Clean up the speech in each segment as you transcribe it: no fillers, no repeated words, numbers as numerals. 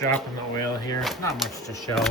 dropping the oil here. Not much to show.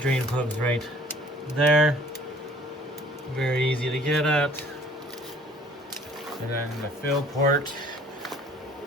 Drain plug's right there. Very easy to get at. And then the fill port,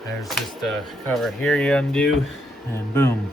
there's just a cover here you undo, and boom,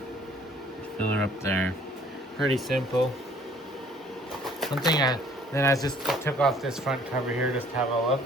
filler up there. Pretty simple. One thing then I just took off this front cover here just to have a look,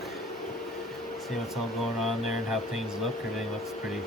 see what's all going on there and how things look. Everything looks pretty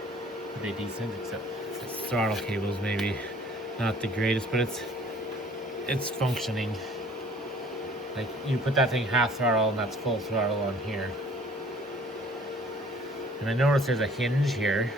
decent, except the throttle cables maybe not the greatest, but it's functioning. Like, you put that thing half throttle and that's full throttle on here. And I noticed there's a hinge here,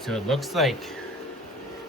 so it looks like,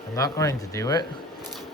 I'm not going to do it,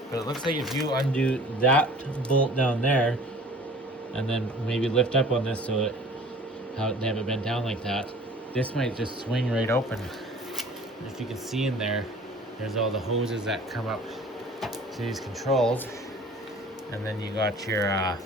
but it looks like if you undo that bolt down there and then maybe lift up on this so how they have it bent down like that, this might just swing right open. If you can see in there, there's all the hoses that come up to these controls, and then you got your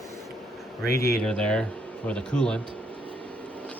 radiator there for the coolant.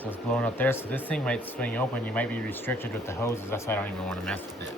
So it's blowing up there, so this thing might swing open. You might be restricted with the hoses. That's why I don't even want to mess with it.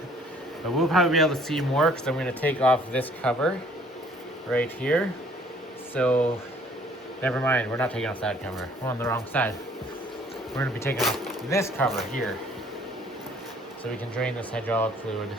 But we'll probably be able to see more because I'm going to take off this cover right here. So never mind, we're not taking off that cover. We're on the wrong side. We're going to be taking off this cover here so we can drain this hydraulic fluid.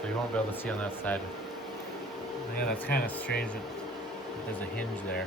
So you won't be able to see on that side. Yeah, that's kind of strange that there's a hinge there.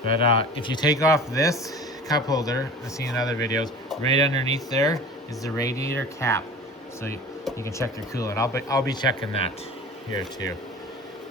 But if you take off this cup holder, I've seen in other videos, right underneath there is the radiator cap. So you can check your coolant. I'll be checking that here too,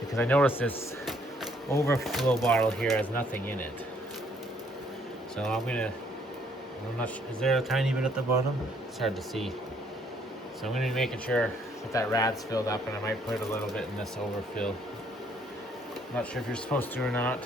because I noticed this overflow bottle here has nothing in it. So I'm not sure, is there a tiny bit at the bottom? It's hard to see. So I'm gonna be making sure that rad's filled up, and I might put a little bit in this overfill. I'm not sure if you're supposed to or not.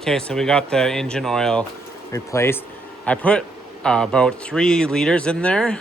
Okay, so we got the engine oil replaced. I put about 3 liters in there.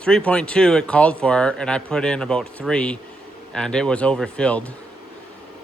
3.2 it called for, and I put in about 3, and it was overfilled.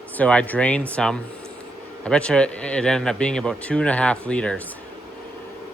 So I drained some. I bet you it ended up being about 2.5 liters.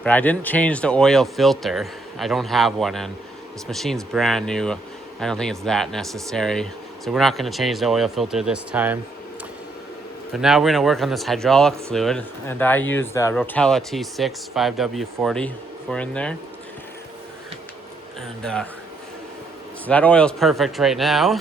But I didn't change the oil filter. I don't have one, and this machine's brand new. I don't think it's that necessary. So we're not going to change the oil filter this time. But now we're going to work on this hydraulic fluid, and I used Rotella T6 5W40 for in there. And so that oil is perfect right now.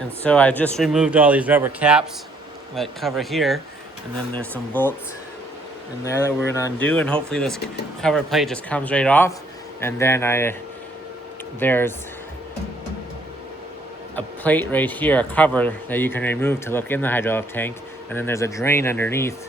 And so I just removed all these rubber caps that cover here, and then there's some bolts in there that we're going to undo, and hopefully this cover plate just comes right off. And then there's a plate right here, a cover that you can remove to look in the hydraulic tank, and then there's a drain underneath.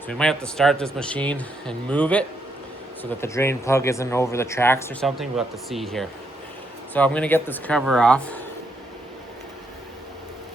So we might have to start this machine and move it so that the drain plug isn't over the tracks or something. We'll have to see here. So I'm gonna get this cover off.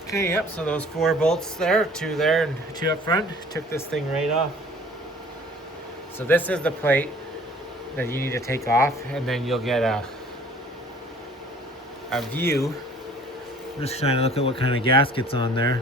Okay, yep, so those 4 bolts there, 2 there and 2 up front, took this thing right off. So this is the plate that you need to take off, and then you'll get a view. I'm just trying to look at what kind of gasket's on there.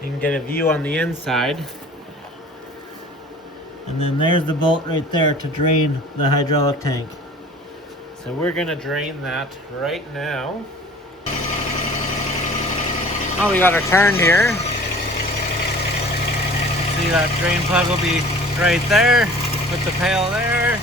You can get a view on the inside. And then there's the bolt right there to drain the hydraulic tank. So we're gonna drain that right now. Oh, we got her turned here. See, that drain plug will be right there. Put the pail there.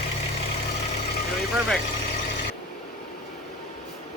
It'll be perfect.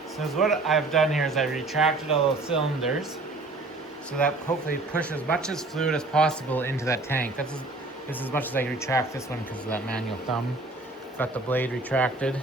So what I've done here is I retracted all those cylinders so that hopefully push as much as fluid as possible into that tank. This is as much as I can retract this one because of that manual thumb. Got the blade retracted.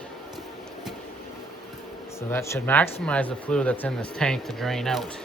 So that should maximize the fluid that's in this tank to drain out.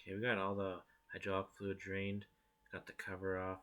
Okay, we got all the hydraulic fluid drained. Got the cover off.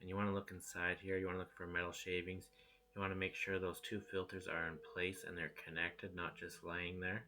And you want to look inside here. You want to look for metal shavings. You want to make sure those 2 filters are in place and they're connected, not just laying there.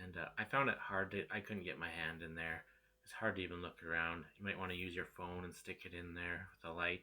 And I found it hard I couldn't get my hand in there. It's hard to even look around. You might want to use your phone and stick it in there with a light.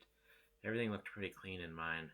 Everything looked pretty clean in mine.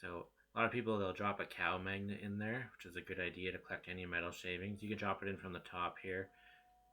So a lot of people, they'll drop a cow magnet in there, which is a good idea to collect any metal shavings. You can drop it in from the top here.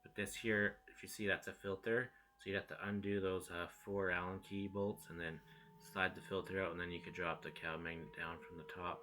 But this here, if you see, that's a filter. So you'd have to undo those 4 Allen key bolts and then slide the filter out, and then you could drop the cowl magnet down from the top.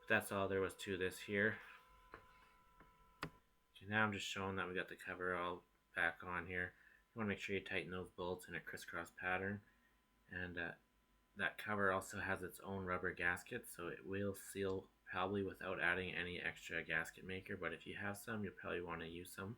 But that's all there was to this here. So now I'm just showing that we got the cover all back on here. You want to make sure you tighten those bolts in a crisscross pattern, and that cover also has its own rubber gasket, so it will seal probably without adding any extra gasket maker, but if you have some, you'll probably want to use some.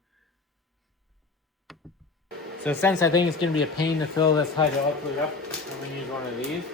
So since I think it's going to be a pain to fill this hydraulic fluid up, I'm going to use one of these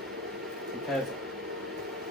because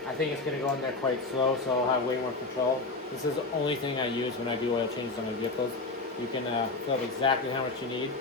I think it's going to go in there quite slow, so I'll have way more control. This is the only thing I use when I do oil changes on my vehicles. You can fill up exactly how much you need,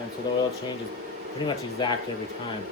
and so the oil change is pretty much exact every time.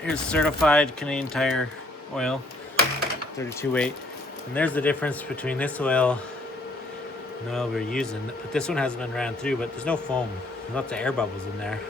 Here's certified Canadian Tire oil, 32 weight, and there's the difference between this oil and the oil we're using. But this one hasn't been ran through, but there's no foam. There's lots of air bubbles in there.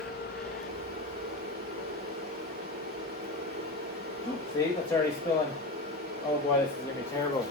See, that's already spilling. Oh boy, this is gonna be terrible.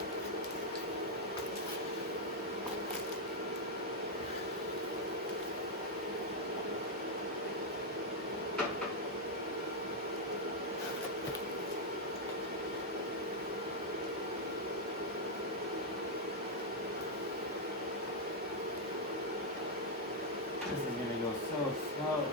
This is gonna go so slow.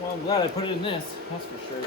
Well, I'm glad I put it in this, that's for sure.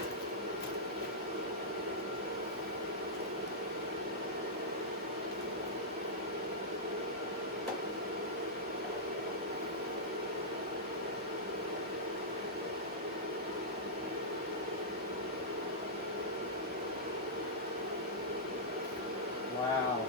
Wow.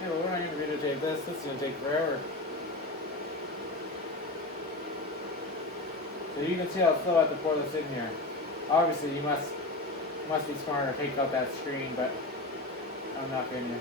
Yeah, well, we're not going to videotape this. This is going to take forever. So you can see how slow I have to pour this in here. Obviously, you must be smarter to take out that screen, but I'm not going to.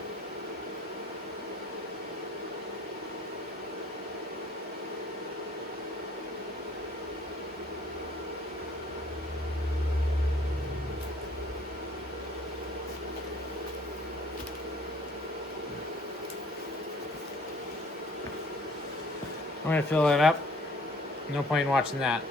I'm going to fill it up. No point in watching that.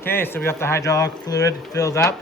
Okay, so we got the hydraulic fluid filled up.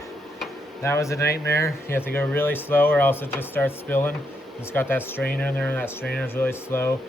That was a nightmare. You have to go really slow or else it just starts spilling. It's got that strainer in there, and that strainer is really slow.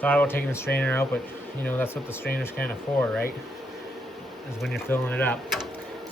Thought about taking the strainer out, but you know, that's what the strainer's kind of for, right? Is when you're filling it up.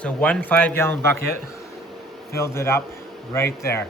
So one 5-gallon bucket filled it up right there.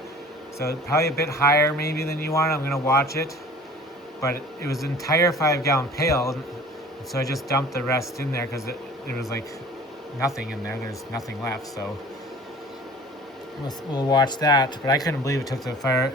So probably a bit higher maybe than you want. I'm gonna watch it. But it was an entire 5-gallon pail, and so I just dumped the rest in there because there was like nothing in there. There's nothing left, so we'll watch that. But I couldn't believe it took the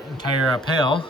entire pail.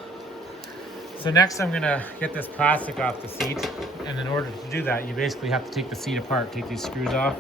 So next I'm gonna get this plastic off the seat, and in order to do that, you basically have to take the seat apart, take these screws off.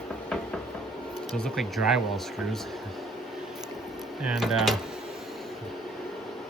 Those look like drywall screws, and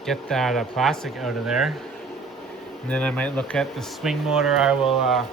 get that plastic out of there. And then I might look at the swing motor. I will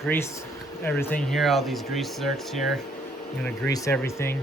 grease everything here, all these grease zerks here. I'm gonna grease everything.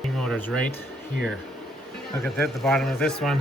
Swing motor's right here. Look at the bottom of this one.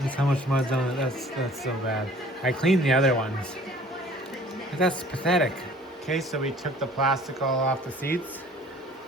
That's how much mud's on it. That's so bad. I cleaned the other ones. But that's pathetic. Okay, so we took the plastic all off the seats.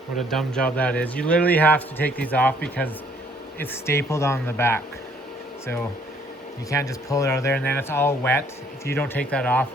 What a dumb job that is. You literally have to take these off because it's stapled on the back, so you can't just pull it out of there, and then it's all wet. If you don't take that off,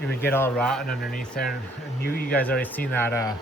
you're gonna get all rotten underneath there. And you guys already seen that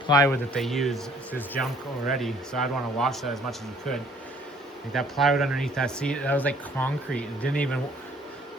plywood that they use. It says junk already, so I'd want to wash that as much as you could. Like that plywood underneath that seat, that was like concrete. It didn't even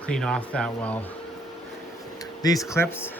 clean off that well. These clips,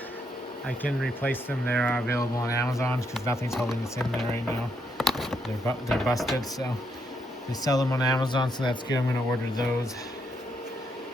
I can replace them. They're available on Amazon because nothing's holding this in there right now. They're busted, so they sell them on Amazon, so that's good. I'm gonna order those.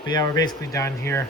But yeah, we're basically done here.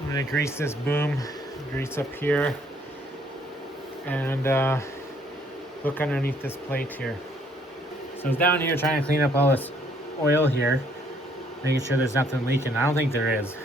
I'm gonna grease this boom, grease up here, and look underneath this plate here. So I was down here trying to clean up all this oil here, making sure there's nothing leaking. I don't think there is,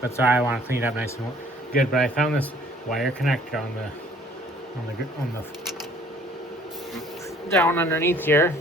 but so I want to clean it up nice and good. But I found this wire connector on the on the down underneath here.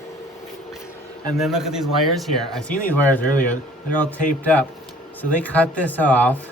And then look at these wires here. I seen these wires earlier. They're all taped up. So they cut this off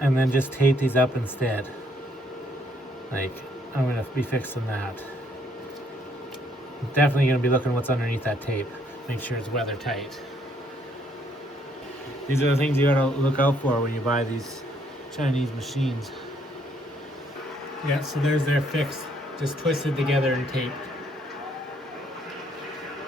and then just tape these up instead. Like, I'm gonna be fixing that. I'm definitely gonna be looking what's underneath that tape. Make sure it's weather tight. These are the things you gotta look out for when you buy these Chinese machines. Yeah, so there's their fix. Just twisted together and taped.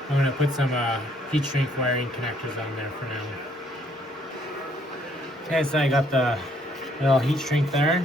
I'm gonna put some heat shrink wiring connectors on there for now. Okay, so I got the little heat shrink there.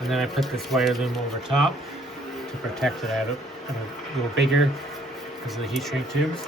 And then I put this wire loom over top to protect it out a little bigger because of the heat shrink tubes.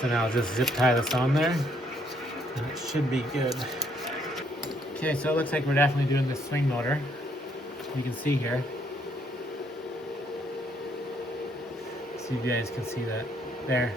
So now I'll just zip tie this on there and it should be good. Okay, so it looks like we're definitely doing this swing motor. You can see here. See if you guys can see that. There.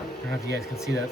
I don't know if you guys can see that.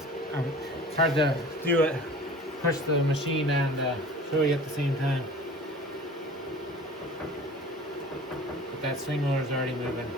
It's hard to do it, push the machine and show you at the same time. But that swing motor is already moving.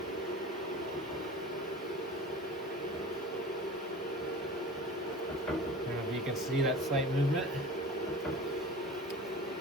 I don't know if you can see that slight movement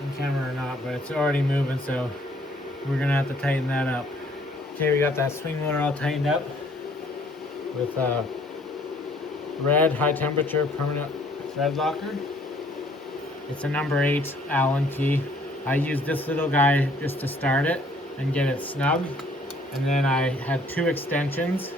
on camera or not, but it's already moving, so we're gonna have to tighten that up. Okay, we got that swing motor all tightened up with red high temperature permanent thread locker. It's a number 8 Allen key. I used this little guy just to start it and get it snug, and then I had 2 extensions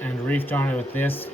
and reefed on it with this.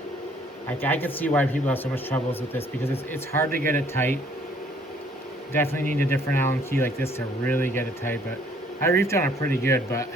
I could see why people have so much troubles with this because it's hard to get it tight. Definitely need a different Allen key like this to really get it tight, but I reefed on it pretty good, but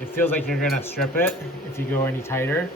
it feels like you're gonna strip it if you go any tighter.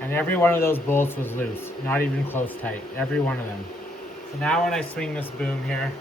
And every one of those bolts was loose, not even close tight, every one of them. So now when I swing this boom here,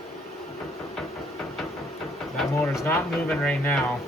that motor's not moving right now.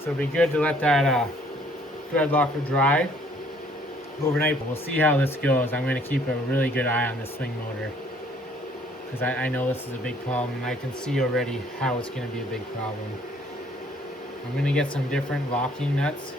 So it'd be good to let that thread locker dry overnight. We'll see how this goes. I'm gonna keep a really good eye on this swing motor, because I know this is a big problem and I can see already how it's gonna be a big problem. I'm gonna get some different locking nuts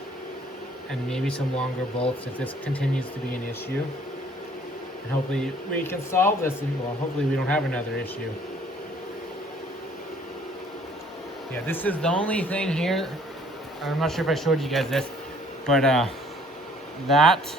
and maybe some longer bolts if this continues to be an issue. And hopefully we can solve this, and well, hopefully we don't have another issue. Yeah, this is the only thing here. I'm not sure if I showed you guys this, but that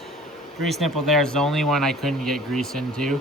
grease nipple there is the only one I couldn't get grease into.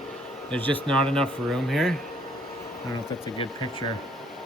There's just not enough room here. I don't know if that's a good picture,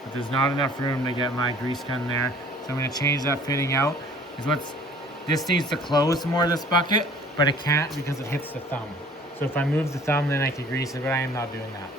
but there's not enough room to get my grease gun there. So I'm gonna change that fitting out. This needs to close more, this bucket, but it can't because it hits the thumb. So if I move the thumb, then I can grease it, but I am not doing that.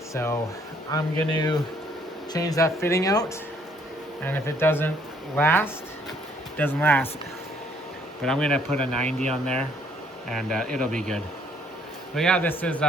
So I'm gonna change that fitting out, and if it doesn't last, it doesn't last. But I'm gonna put a 90 on there, and it'll be good. But yeah, this is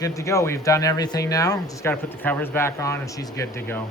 good to go. We've done everything now. Just gotta put the covers back on, and she's good to go.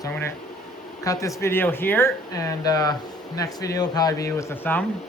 So I'm gonna cut this video here, and next video will probably be with the thumb.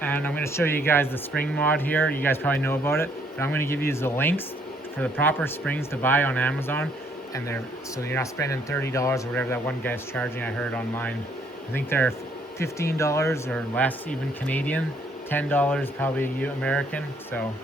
And I'm gonna show you guys the spring mod here. You guys probably know about it. But I'm gonna give you the links for the proper springs to buy on Amazon. And so you're not spending $30 or whatever that one guy's charging, I heard online. I think they're $15 or less, even Canadian. $10 probably American. So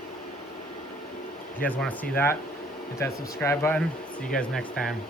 if you guys wanna see that, hit that subscribe button. See you guys next time.